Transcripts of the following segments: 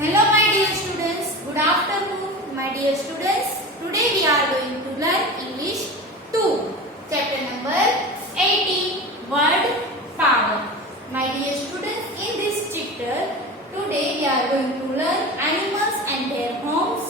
Hello my dear students, good afternoon my dear students. Today we are going to learn English 2, chapter number 18, word power. My dear students, in this chapter, today we are going to learn animals and their homes,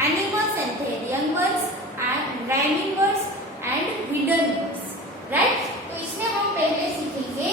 animals and their young ones, and rhyming words and hidden words. Right? तो इसमें हम पहले सीखेंगे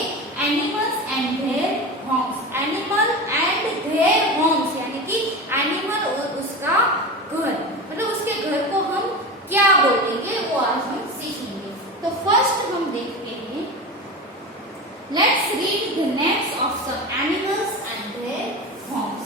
animals and their homes. Animal and their homes यानी कि animal और उसका घर, मतलब उसके घर को हम क्या बोलेंगे वो आज हम सीखेंगे. तो फर्स्ट हम देखते हैं, let's read the names of some animals and their homes.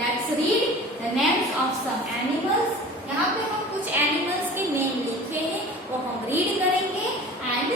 Let's read the names of some animals. यहाँ पे हम कुछ एनिमल्स के नेम लिखे हैं वो हम रीड करेंगे एंड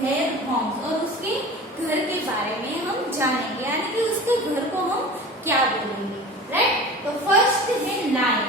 देयर होम्स, और उसके घर के बारे में हम जानेंगे यानी कि उसके घर को हम क्या बोलेंगे. राइट? तो फर्स्ट है लायन,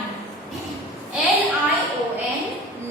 LION,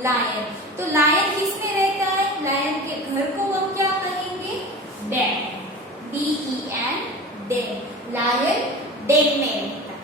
लायन. तो लायन किसमें रहता है? लायन के घर को हम क्या कहेंगे? Den, DEN, den. Lion den में रहता है.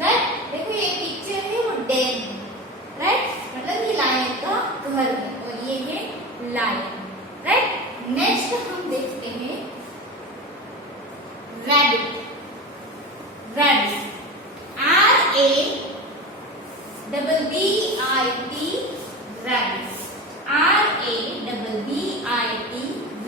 राइट? देखो ये पिक्चर है वो डेन है. राइट? मतलब ये लायन का घर है और ये है लायन. राइट? नेक्स्ट हम देखते हैं rabbit. Rabbit, RABBIT, rabbit. RABBIT,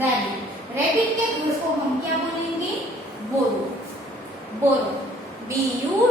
rabbit. Rabbit के घर को हम क्या बोलेंगे? बोरो. बोरो, BURROW,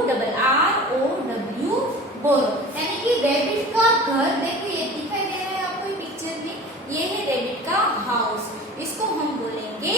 बोरो. यानी कि रैबिट का घर, देखो ये दिखाई दे रहा है आपको पिक्चर में, ये है रैबिट का हाउस. इसको हम बोलेंगे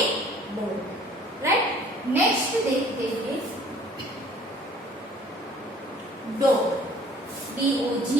बोरो. राइट? नेक्स्ट देखते हैं डॉग, DOG,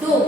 डॉग.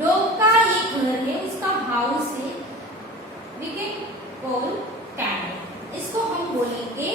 डॉग का ये घर है, उसका हाउस है, वी कैन कॉल कैमल. इसको हम बोलेंगे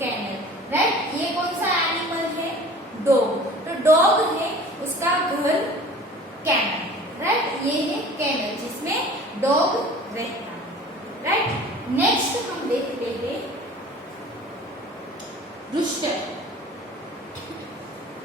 कैमल. राइट? ये कौन सा एनिमल है? डॉग. तो डॉग है, उसका घर कैमल. राइट? ये है कैमल जिसमें डॉग रहता है. राइट? नेक्स्ट हम देखते हैं rooster.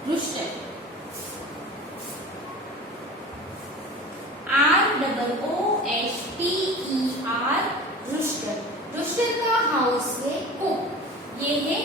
Rooster, ROOSTER, rooster. Rooster का हाउस है कुक. ये है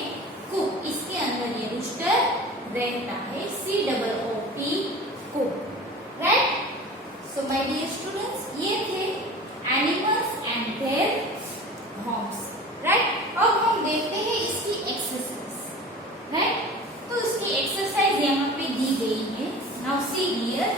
कुक, इसके अंदर ये रूस्टर रहता है, COOP, coop. Right? So my dear students, ये थे animals and their homes. Right? अब हम देखते हैं इसकी एक्सरसाइज. राइट? तो इसकी एक्सरसाइज यहाँ पे दी गई है. Now see here,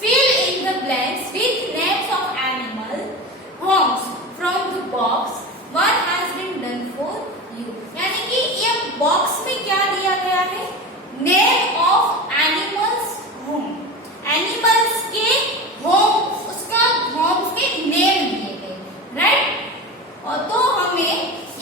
fill in the blanks with names of animal homes from the box. One has been done for you. यानी कि ये बॉक्स में क्या दिया गया है? Name of animals home. Animals के होम, उसका होम के नेम दिए गए. राइट? और तो हमें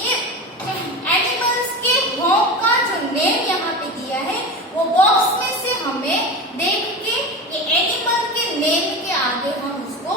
ये एनिमल्स के होम का जो नेम यहाँ पे दिया है वो बॉक्स में से हमें देख के ये एनिमल के नेम के आगे हम उसको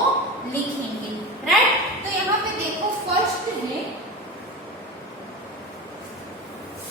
लिखेंगे. राइट? तो यहाँ पे देखो फर्स्ट है,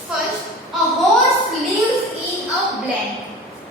first, a horse lives in a blank.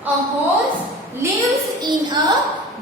A horse lives in a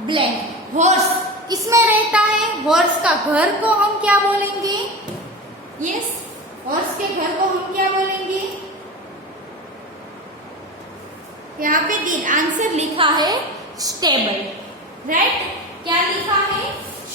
blank. horse किसमें रहता है? horse का घर को हम क्या बोलेंगे? यस, horse के घर को हम क्या बोलेंगे? यहाँ पे आंसर लिखा है स्टेबल. राइट? क्या लिखा है?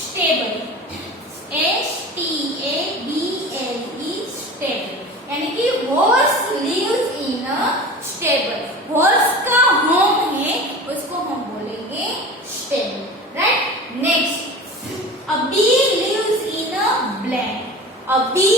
Stable, STABLE, stable. यानी कि horse lives in a stable. Horse का होम है, उसको हम बोलेंगे stable. Right? Next, a bee lives in a blank. A bee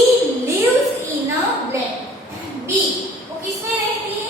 lives in a blank. Bee वो किसमें रहती है?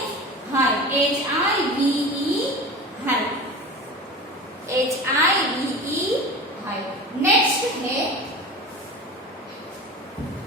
Hive, HIVE, hive, HIVE, hive. Next है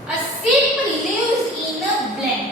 a sheep lives in a blank.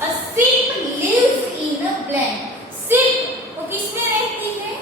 A sheep lives in a blank. sheep वो किसमें रहती है?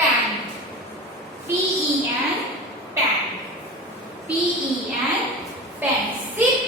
pen, PEN, pen, PEN, pen. sheep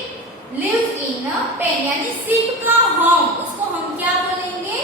lives in a pen. यानी sheep का होम, उसको हम क्या बोलेंगे?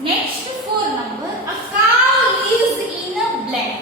Next 4 number, a cow lives in a blank.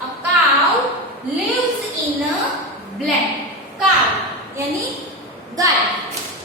A cow lives in a blank. Cow यानी गाय,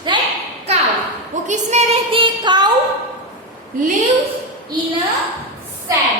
right? Cow वो किस में रहती है? Cow lives in a shed.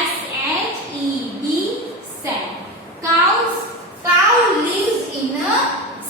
S-H-E-D shed. Cow lives in a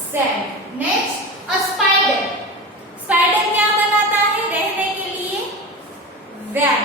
shed. Next, a spider. Spider क्या बनाता है रहने के लिए? Web,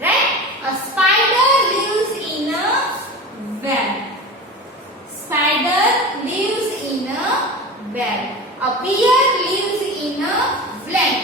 right? A spider lives in a web. Spider lives in a web. A bear lives in a blank.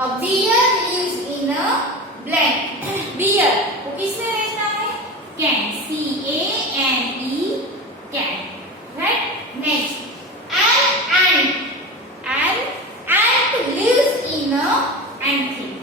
A bear lives in a blank. Bear वो किसमें रहता है? Can. C-A-N-E can. Right? Next, an ant. An ant lives in a anthill.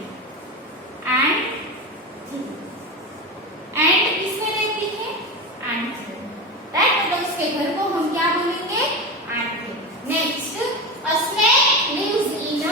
Ant किसमें रहती है? anthill. Right? मतलब उसके घर को हम क्या बोलेंगे? anthill. Next, a snake lives in a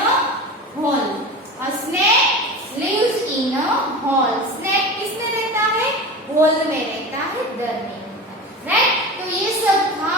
hole. A snake lives in a hole. Snake किसमें रहता है? hole में रहता है, दर में रहता है. Right? तो ये सब था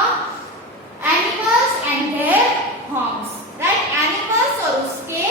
animals and their homes. Right? Animals और उसके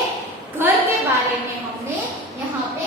घर के बारे में हमने यहाँ पे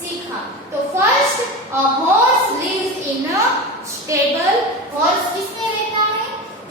सीखा. तो first, a horse lives in a stable. Horse किसमें रहता है?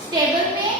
Stable में.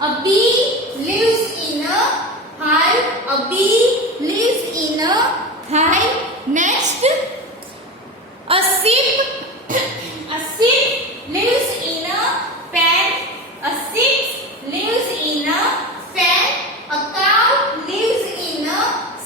A bee lives in a hive. A bee lives in a hive. Next, a sheep. A sheep lives in a pen. A sheep lives in a pen. A cow lives in a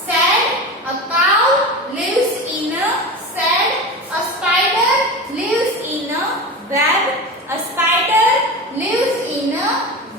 shed. A cow lives in a shed. A spider lives in a web. A spider lives in a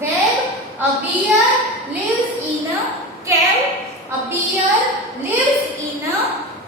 web. A bear lives in a cave. A bear lives in a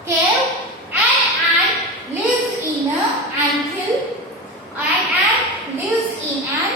cave. An ant lives in a anthill. An ant lives in an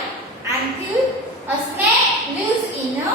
anthill. A snake lives in a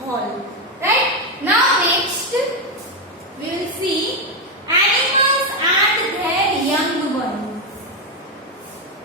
hole. Right? Now next we will see animals and their young ones.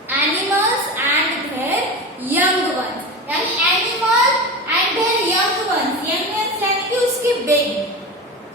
Animals and their young ones. यानी animal and their young ones. Young ones यानी कि उसके baby.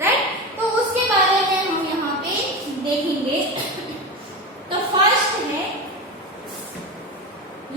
Right? तो उसके बारे में हम यहाँ पे देखेंगे. तो फर्स्ट है,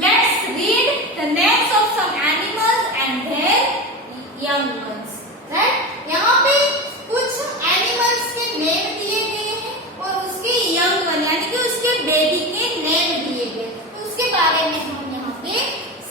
let's read the names of some animals and their young ones. Right? यहाँ पे कुछ animals के नेम दिए गए हैं और उसके young one यानी कि उसके बेबी के नेम दिए गए. तो उसके बारे में हम यहाँ पे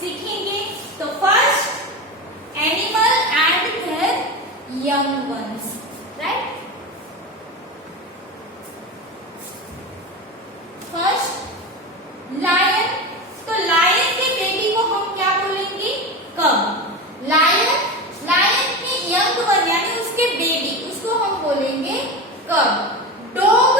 सीखेंगे. तो first, animal and their young ones. Right? First, lion. तो लायन के बेबी को हम क्या बोलेंगे? कब. लायन के यंग वन यानी उसके बेबी, उसको हम बोलेंगे कब. डॉग,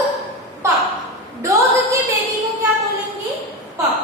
पप. डॉग के बेबी को क्या बोलेंगे? पप.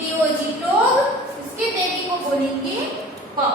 DOG डॉग, उसके बेबी को बोलेंगे पप.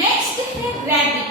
नेक्स्ट है रैबिट.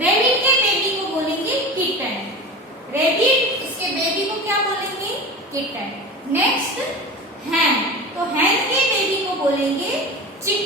रैबिट के बेबी को बोलेंगे किटन. रैबिट उसके बेबी को क्या बोलेंगे? किटन. Next, hen. तो हैन के बेबी को बोलेंगे चिक.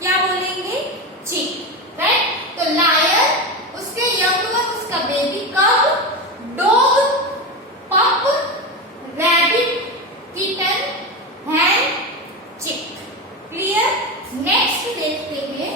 क्या बोलेंगे? चिक. राइट? तो लायन, उसके यंग वन, उसका बेबी कब. डॉग, पप, रैबिट, किटन, हैन, चिक. क्लियर? नेक्स्ट देखते हैं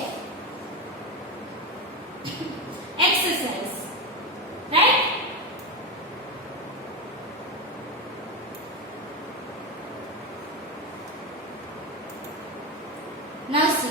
exercise. Right? Now see.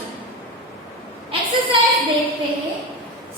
Exercise देखते हैं.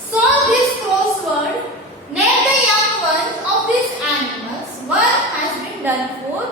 Solve this crossword. Name the young ones of these animals. Work has been done for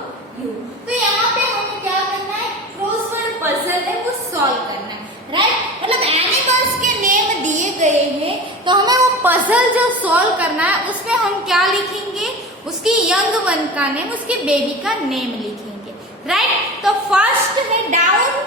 you. तो यहाँ पे हमें क्या करना है? Crossword puzzle है वो solve करना है. Right? मतलब animals के नेम दिए गए हैं तो हमें वो puzzle जो solve करना है उसमें हम क्या लिखेंगे? उसकी young one का नेम, उसके बेबी का नेम लिखेंगे. Right? तो फर्स्ट है डाउन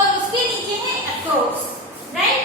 और उसके नीचे है across. Right?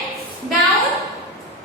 Down,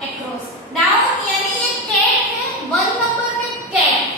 across. Down यानी ये कैट है, 1 नंबर में कैट.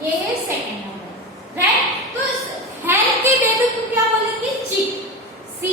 ये है सेकंड नंबर, राइट। तो हैन के बेबी को क्या बोलेंगे? चिक, CHICK,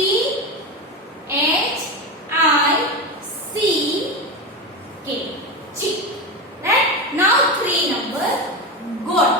chick, right. Now 3 number गोट।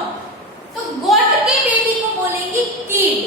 तो गोट के बेबी को बोलेंगे किड,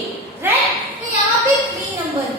राइट। तो यहाँ पे 3 नंबर है,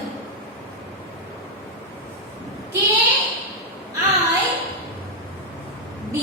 KID,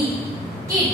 kid,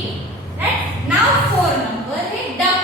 right. Now 4 number है डक।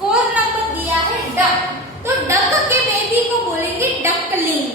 4 नंबर दिया है डक, तो डक के बेबी को बोलेंगे डकलिंग,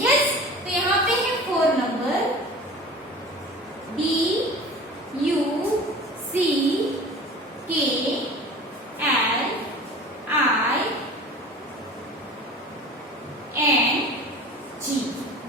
यस। तो यहाँ पे है 4 number DUCKLING,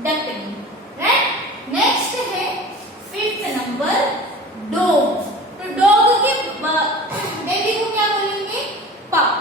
duckling, right. Next है 5th नंबर डॉग। तो डॉग के बेबी को क्या बोलेंगे? पप,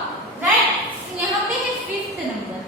राइट। तो यहाँ पे है 5th number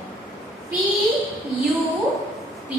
PUP,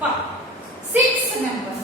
pup. 6th number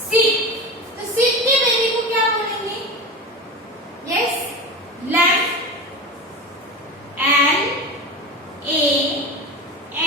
sheep. तो सिप के बेबी को क्या बोलेंगे? Yes, lamb,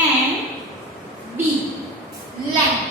LAMB, lamb,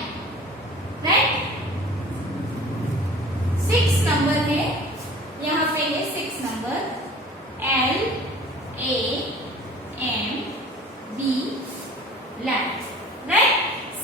right. 6 number है, यहाँ पे है 6 number LAMB, lamb, right.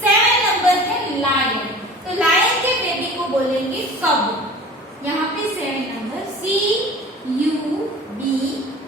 7 number है लायन। तो लायन के बेबी को बोलेंगे कब। यहाँ पे 7 number CUB,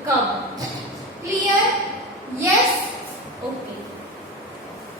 cub, clear? Yes, okay.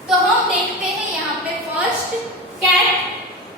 तो हम देखते हैं यहाँ पे फर्स्ट कैट।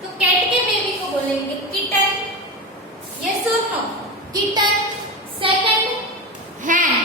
तो कैट के बेबी को बोलेंगे किटन, यस और नो? किटन। सेकंड हैन।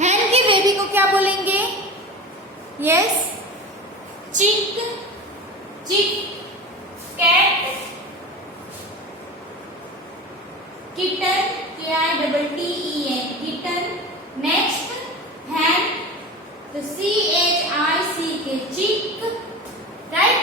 हैन के बेबी को क्या बोलेंगे? Yes, chick, chick, cat, kitten, KITTEN, kitten. Next hen, तो CHICK, chick, right.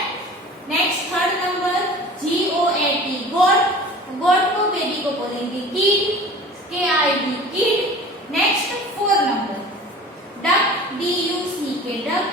Next 3rd number GOAT, goat. Goat को बेबी को बोलेंगे kid, KID, kid. Next 4 number duck, DUCK, duck,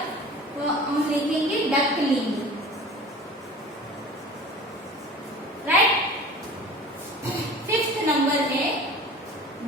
तो हम लिखेंगे डकलिंग, राइट। 5th नंबर है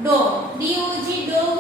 dog, DOG, dog.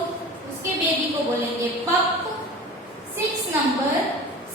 उसके baby को बोलेंगे पप। 6 नंबर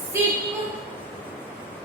सिप।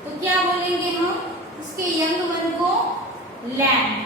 तो क्या बोलेंगे हम? उसके यंग वन को lamb.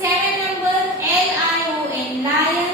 7 number LION, lion.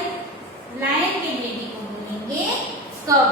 Lion के बेबी को बोलेंगे कब,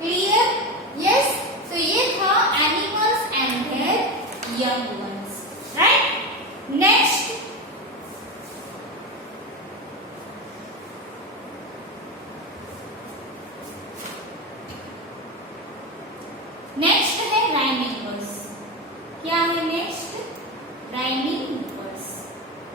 क्लियर? यस। तो ये था animals and their young ones, right. Next है राइमिंग वर्ड्स। क्या है next? Rhyming words,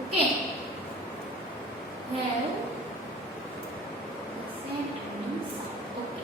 okay. Okay,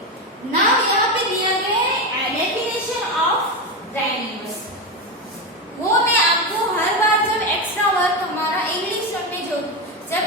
now यहाँ पे दिया गया है डेफिनेशन ऑफ राइमिंग वर्ड्स। वो मैं आपको हर बार जब एक्स्ट्रा वर्क हमारा इंग्लिश में जब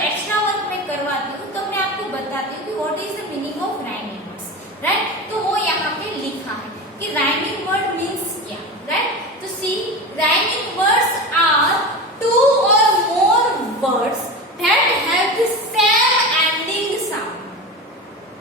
एक्स्ट्रा वर्क में करवाती हूँ तो मैं आपको बताती हूँ कि what is the meaning of rhyming words, right. तो वो यहाँ पे लिखा है कि राइमिंग वर्ड मीन्स क्या, राइट। तो see, rhyming words are 2 or more words that have the same ending sound,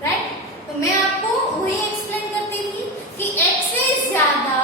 right. तो मैं आपको वही एक्सप्लेन करती थी कि एक से ज्यादा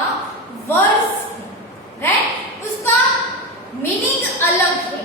वर्ड्स, राइट, उसका मीनिंग अलग है,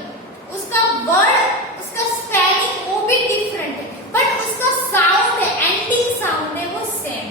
उसका वर्ड, उसका स्पेलिंग वो भी डिफरेंट है, बट उसका साउंड, एंडिंग साउंड है वो सेम,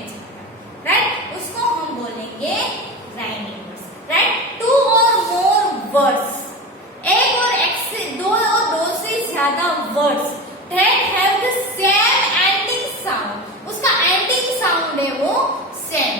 राइट। उसको हम बोलेंगे rhyming words, right. 2 or more words, एक और एक से दो और दो से ज्यादा words that have the same ending sound, उसका एंडिंग साउंड है वो सेम,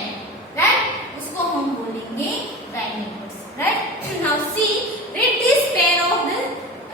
राइट। उसको हम बोलेंगे rhyming words, right. Now see, read this pair of the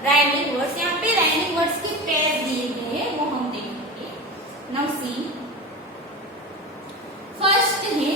rhyming words. यहाँ पे राइमिंग वर्ड्स के पेयर दिए गए हैं, वो हम देखेंगे। नाउ सी, फर्स्ट है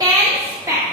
10 pen,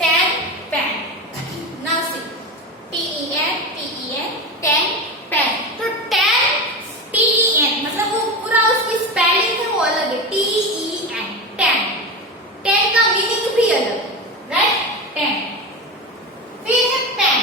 10 pen। Now see, TEN, ten pen, तो टेन TEN मतलब वो पूरा उसकी स्पेलिंग है वो अलग है, TEN टेन। टेन का मीनिंग भी अलग है, राइट, टेन। फिर है पेन,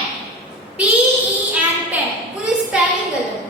PEN पेन, पूरी स्पेलिंग अलग है,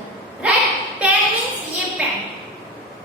राइट। पेन मीन्स ये पेन,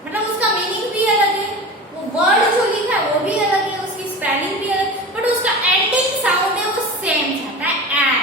मतलब उसका मीनिंग भी अलग है, वो वर्ड जो लिखा है वो भी अलग है, उसकी स्पेलिंग भी अलग, बट उसका एंडिंग साउंड है वो सेम जाता है, एन,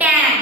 टेन,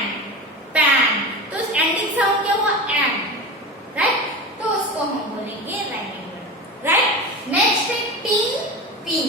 पैन। तो उस एंडिंग साउंड क्या हुआ, एन, राइट। तो उसको हम बोलेंगे राइमिंग वर्ड, राइट। नेक्स्ट है टीन, पिन।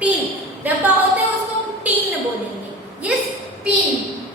टीन डब्बा होता है उसको हम टीन बोलेंगे, यस, पिन,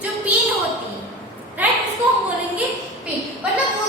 जो पिन होती है, राइट, उसको हम बोलेंगे पिन। मतलब वो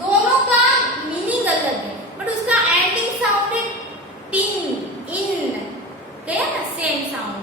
दोनों का मीनिंग अलग है, बट उसका एंडिंग साउंड है टिन, इन, गया ना, same sound,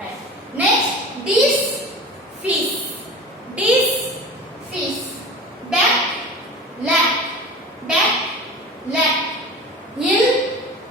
right. Next dish, fish, dish, fish. Back, lack, back, lack. Hill,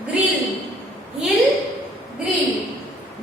grill, hill, grill.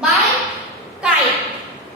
Bite, kite,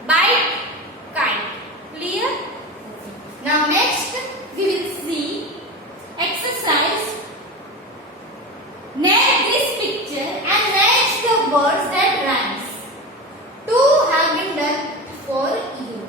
bite, kite. Clear? Now next we will see exercise. Name this picture and match the words that rhymes. Two have been done for you.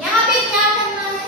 यहाँ पे क्या करना है?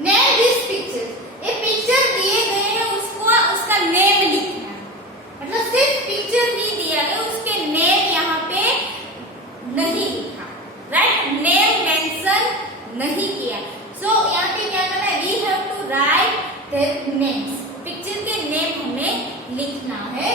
Name this picture. ये picture दिए गए हैं, उसको उसका नेम लिखना है, मतलब सिर्फ पिक्चर ही दिया है, उसके नेम यहाँ पे नहीं लिखा, राइट, नेम मेंशन नहीं किया। सो यहाँ पे क्या करना है, we have to write their names, picture के नेम हमें लिखना है,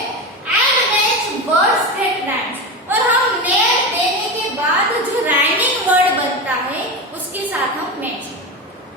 and match words that rhymes, और हम नेम देने के बाद जो राइमिंग वर्ड बनता है उसके साथ हम match.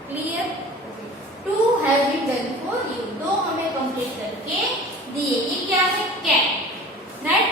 Clear? To have been done for you, दो हमें कंप्लीट करके दिए। ये क्या है, कैट, राइट,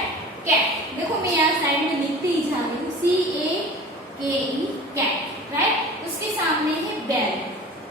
कैट। देखो मैं यहाँ साइड में लिखती ही जा रही हूँ, CAKE, कैट, राइट। उसके सामने है बेल,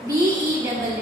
BELL,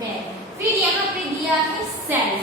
बेल। फिर यहाँ पे दिया है सेल,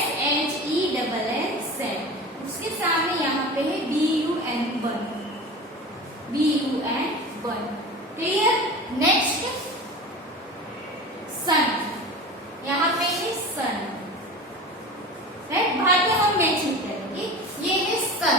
SHELL, सेल। उसके सामने यहाँ पे है BUN, BUN। क्लियर? नेक्स्ट सन, यहाँ पे है सन, राइट, भाग्य हम मैचिंग करेंगे, ये है सन,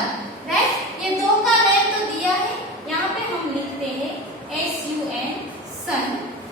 राइट। ये दो का नेम तो दिया है, यहाँ पे हम लिखते हैं SUN, सन,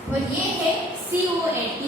और ये है COAT,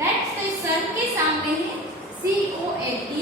राइट। तो सन के सामने है COAT,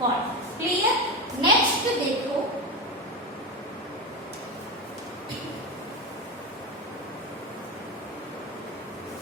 कॉट। क्लियर? नेक्स्ट देखो,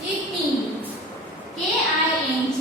ये किंग, KING,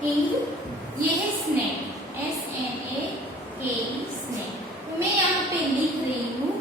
किंग। ये है स्नेक, SNAKE, स्नेक। तो मैं यहाँ पे लिख रही हूँ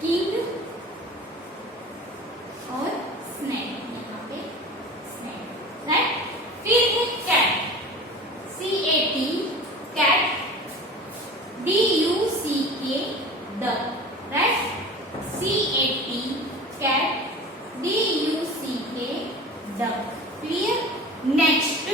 किंग और स्नेक, यहाँ पे स्नेक, राइट। फिर है cat, CAT, cat, DUCK, duck, right, CAT, cat, DUCK, duck. Clear? Next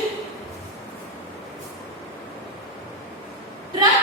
truck,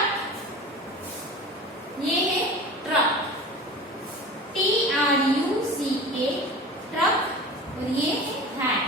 ये है ट्रक, TRUCK, ट्रक, और ये हैट,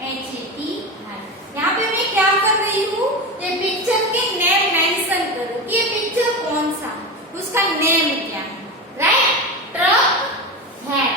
HAT, हैट। यहाँ पे मैं क्या कर रही हूँ, ये पिक्चर के नेम मेंशन करूँ कि ये पिक्चर कौन सा, उसका नेम क्या है, राइट, ट्रक, हैट।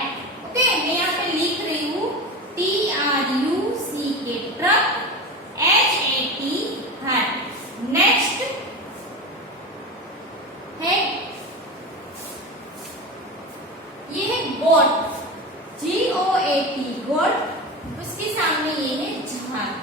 ओके, मैं यहाँ पे लिख रही हूँ TRUCK, truck, HAT, hat. Next है, ये है गोट, GOAT, गोट। उसके सामने ये है झाड़,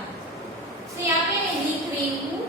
तो यहाँ पे मैं लिख रही हूँ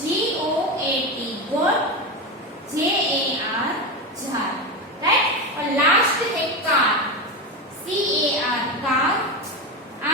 GOAT, गोट, JAR, झाड़, राइट। और लास्ट है car, CAR, car,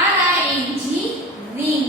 RING, ring,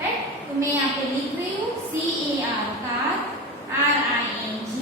right. तो मैं यहाँ पे लिख रही हूँ CAR, car, RING,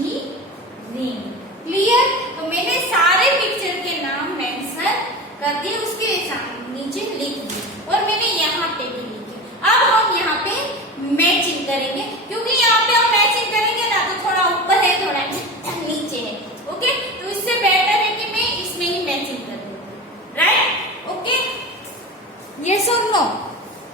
ring. Clear? तो मैंने सारे पिक्चर के नाम मेंशन कर दिए, उसके नीचे लिख दिए, और मैंने यहाँ पे भी लिखे। अब हम यहाँ पे मैचिंग करेंगे, क्योंकि यहाँ पे हम मैचिंग करेंगे ना, तो थोड़ा ऊपर है, थोड़ा नीचे है, ओके। तो इससे better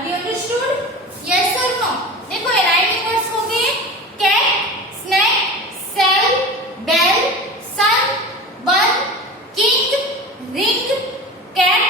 Are you understood? Yes or no? देखो ये राइटिंग वर्ड्स हो गए cat, snake, sell, bell, sun, bun, king, ring, cat,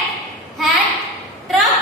hat, truck,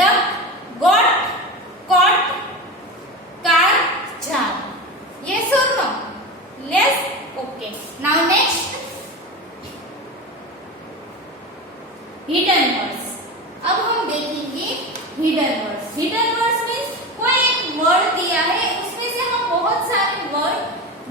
duck, got, cot, car, jar. Yes or no? Yes? Okay. Now next, hidden words. अब हम देखेंगे hidden words. Hidden words means कोई एक word दिया है उसमें से हम बहुत सारे वर्ड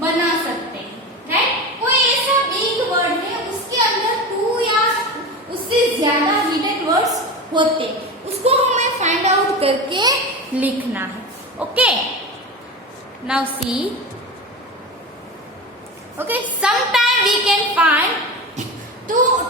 बना सकते हैं, राइट? कोई ऐसा बिग वर्ड है उसके अंदर 2 या उससे ज्यादा hidden words होते, उसको हमें फाइंड आउट करके लिखना है. Okay, now see. Okay, sometime we can find two or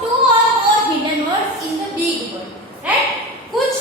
more hidden words in the big word, right? कुछ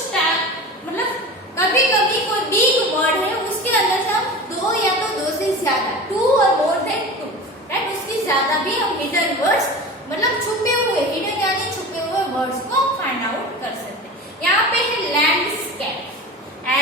मतलब कभी कभी कोई बिग वर्ड है उसके अंदर से हम 2 या तो 2 से ज्यादा 2 और more than 2, right? उसकी ज्यादा भी हम hidden words मतलब छुपे हुए, hidden यानी छुपे हुए वर्ड्स को फाइंड आउट कर सकते हैं. यहाँ पे है landscape,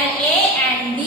LAND,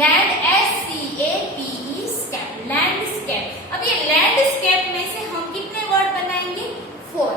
land SCAPE, scape, landscape. अब ये लैंडस्केप में से हम कितने वर्ड बनाएंगे? 4,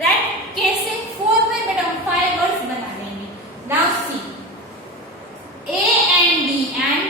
राइट? कैसे? 4 में बेटा हम 5 वर्ड्स बना लेंगे. Now see, AND, and,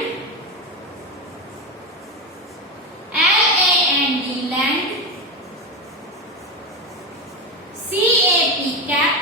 LAND, land, CAP, cap,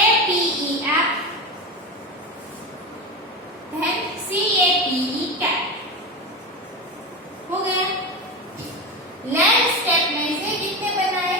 APE, app, CAPE, cap. हो गया. लैंडस्केप में से कितने बनाए?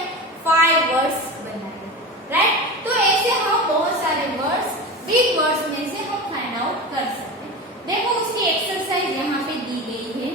5 वर्ड्स बनाए, राइट? तो ऐसे हम बहुत सारे वर्ड्स, बिग वर्ड्स में से हम फाइंड आउट कर सकते हैं. देखो उसकी एक्सरसाइज यहाँ पे दी गई है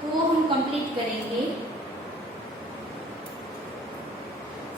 तो वो हम कंप्लीट करेंगे.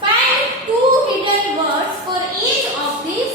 Find 2 hidden words for each of this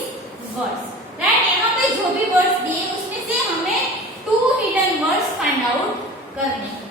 words, right? यहाँ पे जो भी वर्ड्स दिए उसमें से हमें 2 हिडन वर्ड्स फाइंड आउट करने हैं.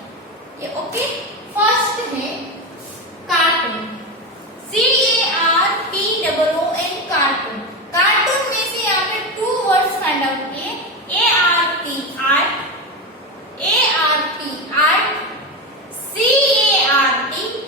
ये ओके. फर्स्ट है कार्टून, CARTOON, कार्टून. कार्टून में से यहाँ पे 2 वर्ड्स फाइंड आउट किए. ART, art, CART,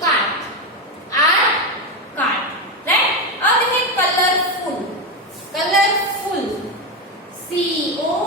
cart, cart, right? अब है कलरफुल, कलरफुल, COLOURFUL.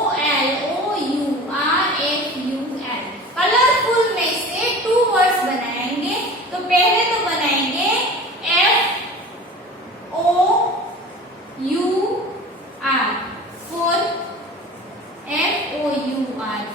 कलरफुल में से 2 वर्ड्स बनाएंगे. तो पहले तो बनाएंगे FOUR,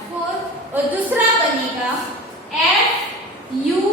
FOUR, और दूसरा बनेगा FULL,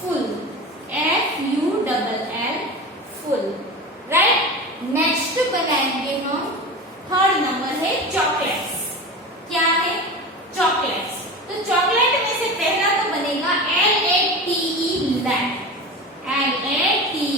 full, FULL, full, right? Next बनाएंगे हम, थर्ड नंबर है चॉकलेट्स. क्या है? चॉकलेट्स. तो चॉकलेट में से पहला तो बनेगा LATE, लैंड, LATE,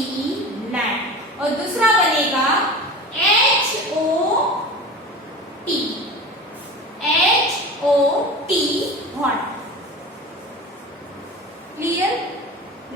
लैंड, और दूसरा बनेगा HOT, hot. Clear?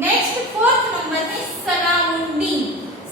Next fourth number है सराउंडिंग.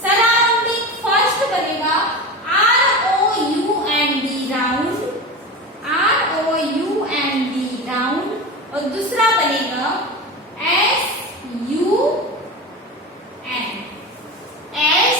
सराउंडिंग फर्स्ट बनेगा ROUND, राउंड, ROUND, राउंड, और दूसरा बनेगा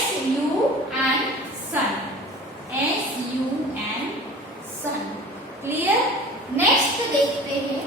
SUN, सन, SUN, सन. क्लियर? नेक्स्ट देखते हैं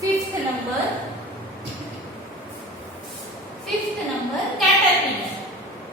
फिफ्थ नंबर कैटरपिलर.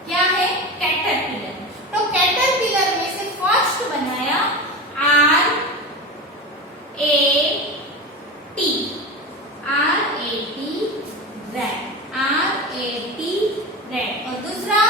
क्या है? कैटरपिलर. तो कैटरपिलर में से फर्स्ट बनाया RAT, रैट, रैट, और दूसरा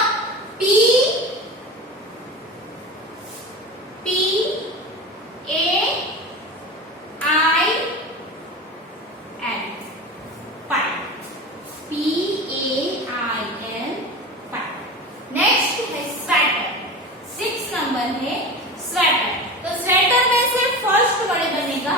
स्वेटर. तो स्वेटर में से फर्स्ट वर्ड बनेगा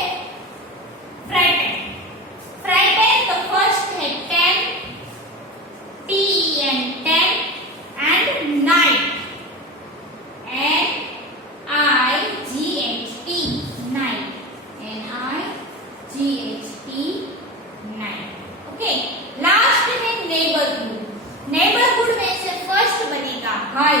high,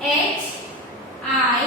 H I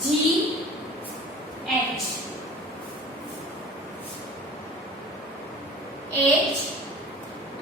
G H, H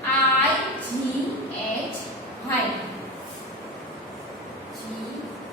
I G H, high, G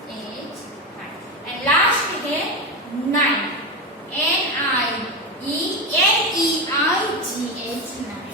H, high, and last है nine, N I E I G H, nine,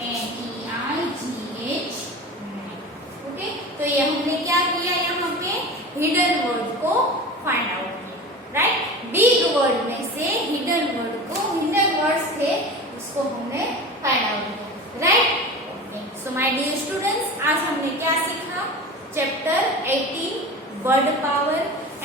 N E I G H, nine. Okay, तो ये हमने क्या किया, यहाँ पे hidden word को find out किया, राइट. बिग वर्ड में से हिडन वर्ड को, हिडन वर्ड्स थे उसको हमने फाइंड आउट किया, right. So my dear students, आज हमने क्या सीखा, chapter 18 word power,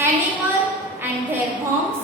animal and their homes,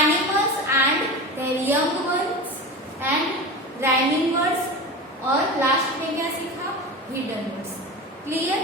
animals and their young ones and rhyming words, और लास्ट में क्या सीखा, hidden words. Clear?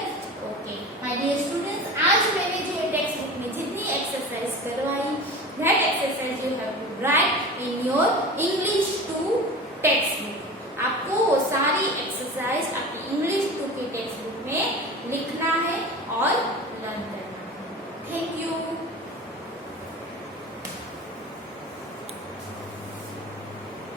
Okay my dear students, आज मैंने जो टेक्स्ट बुक में जितनी एक्सरसाइज करवाई, that exercise you have to write in your English